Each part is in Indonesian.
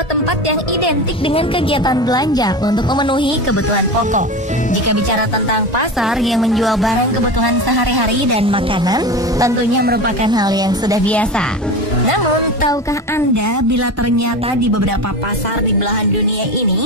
sebuah tempat yang identik dengan kegiatan belanja untuk memenuhi kebutuhan pokok. Jika bicara tentang pasar yang menjual barang kebutuhan sehari-hari dan makanan, tentunya merupakan hal yang sudah biasa. Namun, tahukah Anda bila ternyata di beberapa pasar di belahan dunia ini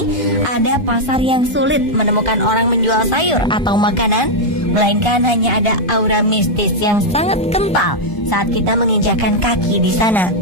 ada pasar yang sulit menemukan orang menjual sayur atau makanan, melainkan hanya ada aura mistis yang sangat kental saat kita menginjakan kaki di sana.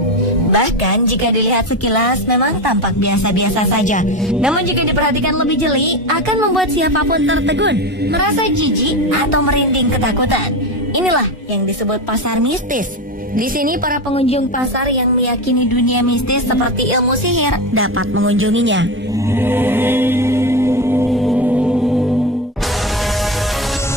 Bahkan jika dilihat sekilas memang tampak biasa-biasa saja. Namun jika diperhatikan lebih jeli, akan membuat siapapun tertegun, merasa jijik atau merinding ketakutan. Inilah yang disebut pasar mistis. Di sini para pengunjung pasar yang meyakini dunia mistis seperti ilmu sihir dapat mengunjunginya.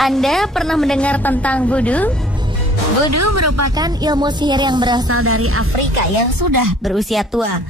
Anda pernah mendengar tentang voodoo? Voodoo merupakan ilmu sihir yang berasal dari Afrika yang sudah berusia tua.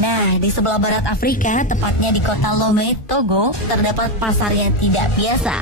Nah, di sebelah barat Afrika, tepatnya di kota Lomé, Togo, terdapat pasar yang tidak biasa.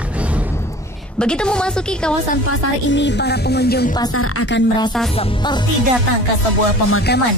Begitu memasuki kawasan pasar ini, para pengunjung pasar akan merasa seperti datang ke sebuah pemakaman.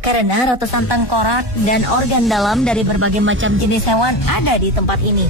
Karena ratusan tengkorak dan organ dalam dari berbagai macam jenis hewan ada di tempat ini.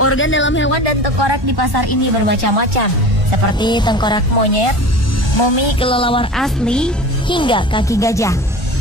Organ dalam hewan dan tengkorak di pasar ini bermacam-macam, seperti tengkorak monyet, mumi kelelawar asli, hingga kaki gajah.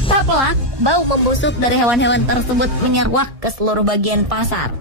Tak pelak, bau membusuk dari hewan-hewan tersebut menyeruak ke seluruh bagian pasar.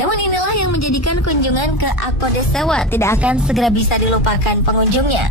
Namun inilah yang menjadikan kunjungan ke Akodesewa tidak akan segera bisa dilupakan pengunjungnya.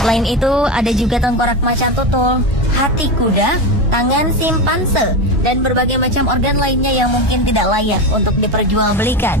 Selain itu, ada juga tengkorak macan tutul, hati kuda, tangan simpanse, dan berbagai macam organ lainnya yang mungkin tidak layak untuk diperjualbelikan.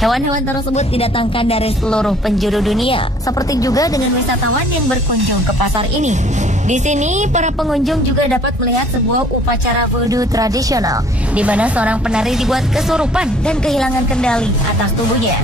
Hewan-hewan tersebut didatangkan dari seluruh penjuru dunia, seperti juga dengan wisatawan yang berkunjung ke pasar ini. Di sini, para pengunjung juga dapat melihat sebuah upacara voodoo tradisional, di mana seorang penari dibuat kesurupan dan kehilangan kendali atas tubuhnya.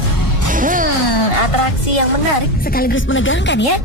Atraksi yang menarik sekaligus menegangkan ya.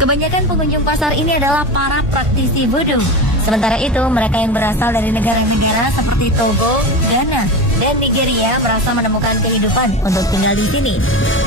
Kebanyakan pengunjung pasar ini adalah para praktisi voodoo. Sementara itu, mereka yang berasal dari negara-negara seperti Togo, Ghana, dan Nigeria merasa menemukan kehidupan untuk tinggal di sini.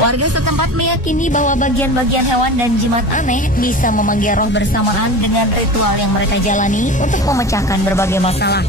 Warga setempat meyakini bahwa bagian-bagian hewan dan jimat aneh bisa memanggil roh bersamaan dengan ritual yang mereka jalani untuk memecahkan berbagai masalah.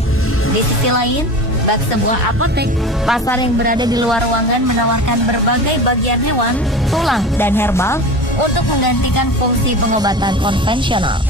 Di sisi lain, bak sebuah apotek, pasar yang berada di luar ruangan menawarkan berbagai bagian hewan, tulang, dan herbal untuk menggantikan fungsi pengobatan konvensional.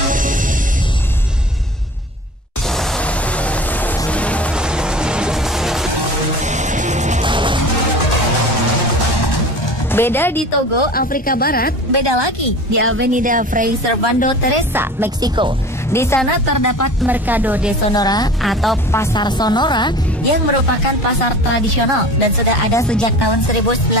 Beda di Togo, Afrika Barat, beda lagi di Avenida Fray Servando Teresa, Meksiko. Di sana terdapat Mercado de Sonora atau Pasar Sonora yang merupakan pasar tradisional dan sudah ada sejak tahun 1950.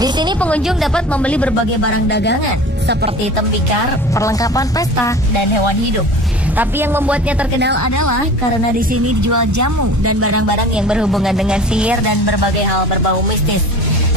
Di sini pengunjung dapat membeli berbagai barang dagangan seperti tembikar, perlengkapan pesta, dan hewan hidup. Tapi yang membuatnya terkenal adalah karena di sini dijual jamu dan barang-barang yang berhubungan dengan sihir dan berbagai hal berbau mistis.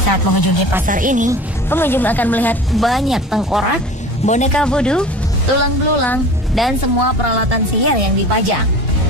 Saat mengunjungi pasar ini, pengunjung akan melihat banyak tengkorak, boneka voodoo, tulang belulang, dan semua peralatan sihir yang dipajang.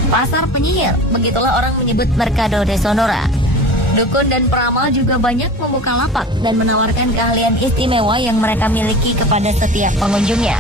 Pasar penyihir, begitulah orang menyebut Mercado de Sonora. Dukun dan peramal juga banyak membuka lapak dan menawarkan keahlian istimewa yang mereka miliki kepada setiap pengunjungnya.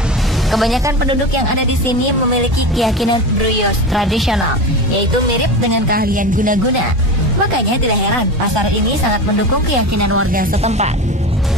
Kebanyakan penduduk yang ada di sini memiliki keyakinan bruyos tradisional, yaitu mirip dengan keahlian guna-guna. Makanya tidak heran pasar ini sangat mendukung keyakinan warga setempat.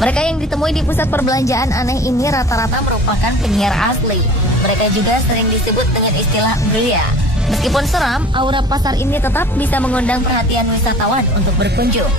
Mereka yang ditemui di pusat perbelanjaan aneh ini rata-rata merupakan penyihir asli. Mereka juga sering disebut dengan istilah Bria. Meskipun seram, aura pasar ini tetap bisa mengundang perhatian wisatawan untuk berkunjung.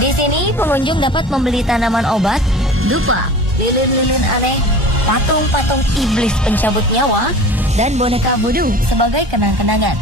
Di sini pengunjung dapat membeli tanaman obat, dupa, lilin-lilin aneh, patung-patung iblis pencabut nyawa, dan boneka voodoo sebagai kenang-kenangan.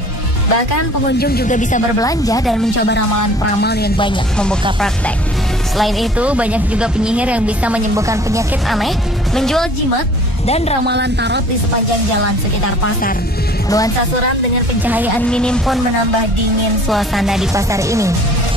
Bahkan pengunjung juga bisa berbelanja dan mencoba ramalan peramal yang banyak membuka praktek. Selain itu, banyak juga penyihir yang bisa menyembuhkan penyakit aneh, menjual jimat, dan ramalan tarot di sepanjang jalan sekitar pasar. Nuansa suram dengan pencahayaan minim pun menambah dingin suasana di pasar ini.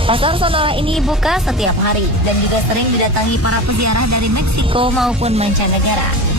Pasar Sonora ini buka setiap hari dan juga sering didatangi para peziarah dari Meksiko maupun mancanegara.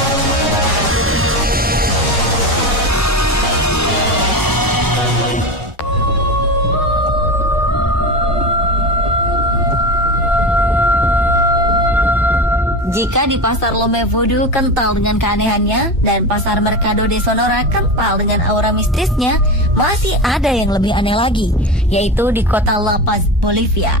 Jika di pasar Lome Voodoo kental dengan keanehannya dan pasar Mercado de Sonora kental dengan aura mistisnya, masih ada yang lebih aneh lagi, yaitu di kota La Paz, Bolivia.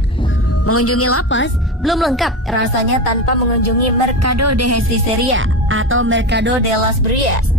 Mengunjungi La Paz belum lengkap rasanya tanpa mengunjungi Mercado de Hechicería atau Mercado de las Brujas.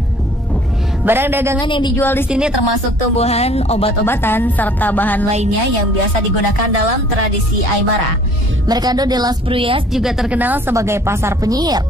Barang dagangan yang dijual di sini termasuk tumbuhan, obat-obatan, serta bahan lainnya yang biasa digunakan dalam tradisi Aymara. Mercado de las Brujas juga terkenal sebagai pasar penyihir.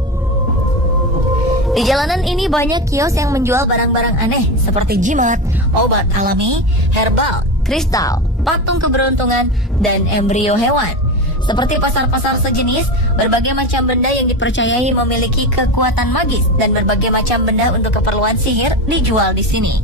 Di jalanan ini banyak kios yang menjual barang-barang aneh seperti jimat, obat alami, herbal, kristal, patung keberuntungan, dan embrio hewan. Seperti pasar-pasar sejenis, berbagai macam benda yang dipercayai memiliki kekuatan magis dan berbagai macam benda untuk keperluan sihir dijual di sini.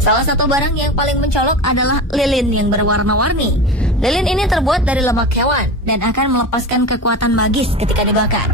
Salah satu barang yang paling mencolok adalah lilin yang berwarna-warni. Lilin ini terbuat dari lemak hewan dan akan melepaskan kekuatan magis ketika dibakar.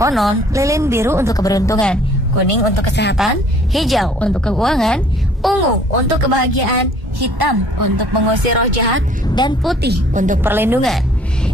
Konon, lilin biru untuk keberuntungan, kuning untuk kesehatan, hijau untuk keuangan, ungu untuk kebahagiaan, hitam untuk mengusir roh jahat, dan putih untuk perlindungan.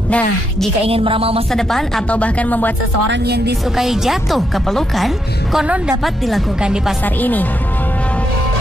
Nah, jika ingin meramal masa depan atau bahkan membuat seseorang yang disukai jatuh ke pelukan, konon dapat dilakukan di pasar ini.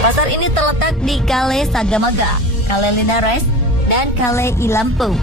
Pasar ini terletak di Calle Sagamaga, Calle Linares, dan Calle Ilampu.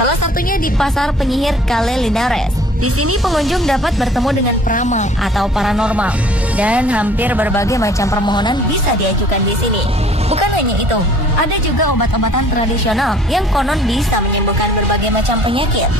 Salah satunya di pasar penyihir Calle Linares. Di sini pengunjung dapat bertemu dengan peramal atau paranormal, dan hampir berbagai macam permohonan bisa diajukan di sini. Bukan hanya itu, ada juga obat-obatan tradisional yang konon bisa menyembuhkan berbagai macam penyakit.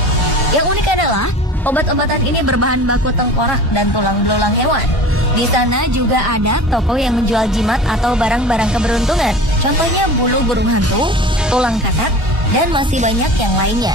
Yang unik adalah obat-obatan ini berbahan baku tengkorak dan tulang belulang hewan. Di sana juga ada toko yang menjual jimat atau barang-barang keberuntungan. Contohnya bulu burung hantu, tulang katak, dan masih banyak yang lainnya.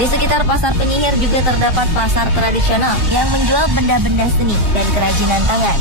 Di sekitar pasar penyihir juga terdapat pasar tradisional yang menjual benda-benda seni dan kerajinan tangan.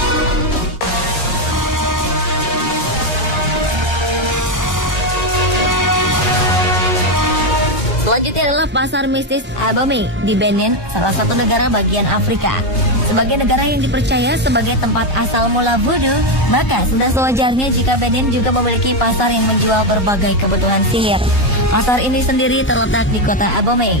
Selanjutnya adalah pasar mistis Abomey di Benin, salah satu negara bagian Afrika. Sebagai negara yang dipercaya sebagai tempat asal mula voodoo, maka sudah sewajarnya jika Benin juga memiliki pasar yang menjual berbagai kebutuhan sihir. Pasar ini sendiri terletak di kota Abomey.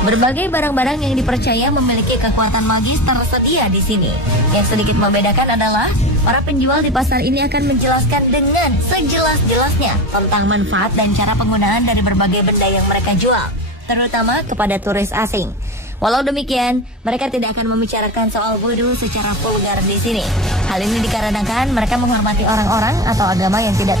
Berbagai barang-barang yang dipercaya memiliki kekuatan magis tersedia di sini. Yang sedikit membedakan adalah para penjual di pasar ini akan menjelaskan dengan sejelas-jelasnya tentang manfaat dan cara penggunaan dari berbagai benda yang mereka jual, terutama kepada turis asing. Walau demikian, mereka tidak akan membicarakan soal voodoo secara vulgar di sini. Hal ini dikarenakan mereka menghormati orang-orang atau agama yang tidak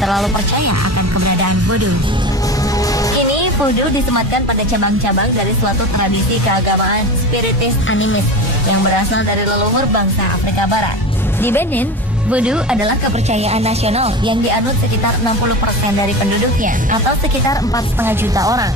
terlalu percaya akan keberadaan voodoo. Kini, voodoo disematkan pada cabang-cabang dari suatu tradisi keagamaan spiritis animis yang berasal dari leluhur bangsa Afrika Barat. Di Benin, voodoo adalah kepercayaan nasional yang dianut sekitar 60% dari penduduknya, atau sekitar 4,5 juta orang.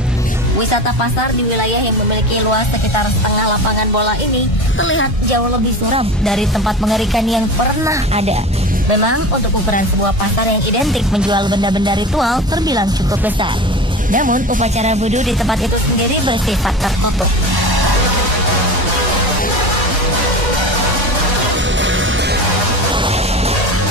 Wisata pasar di wilayah yang memiliki luas sekitar setengah lapangan bola ini terlihat jauh lebih suram dari tempat mengerikan yang pernah ada. Memang untuk ukuran sebuah pasar yang identik menjual benda-benda ritual terbilang cukup besar. Namun upacara voodoo di tempat itu sendiri bersifat tertutup.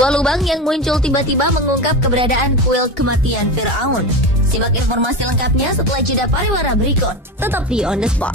Sebuah lubang yang muncul tiba-tiba mengungkap keberadaan kuil kematian Firaun. Simak informasi lengkapnya setelah jeda pariwara berikut. Tetap di On The Spot.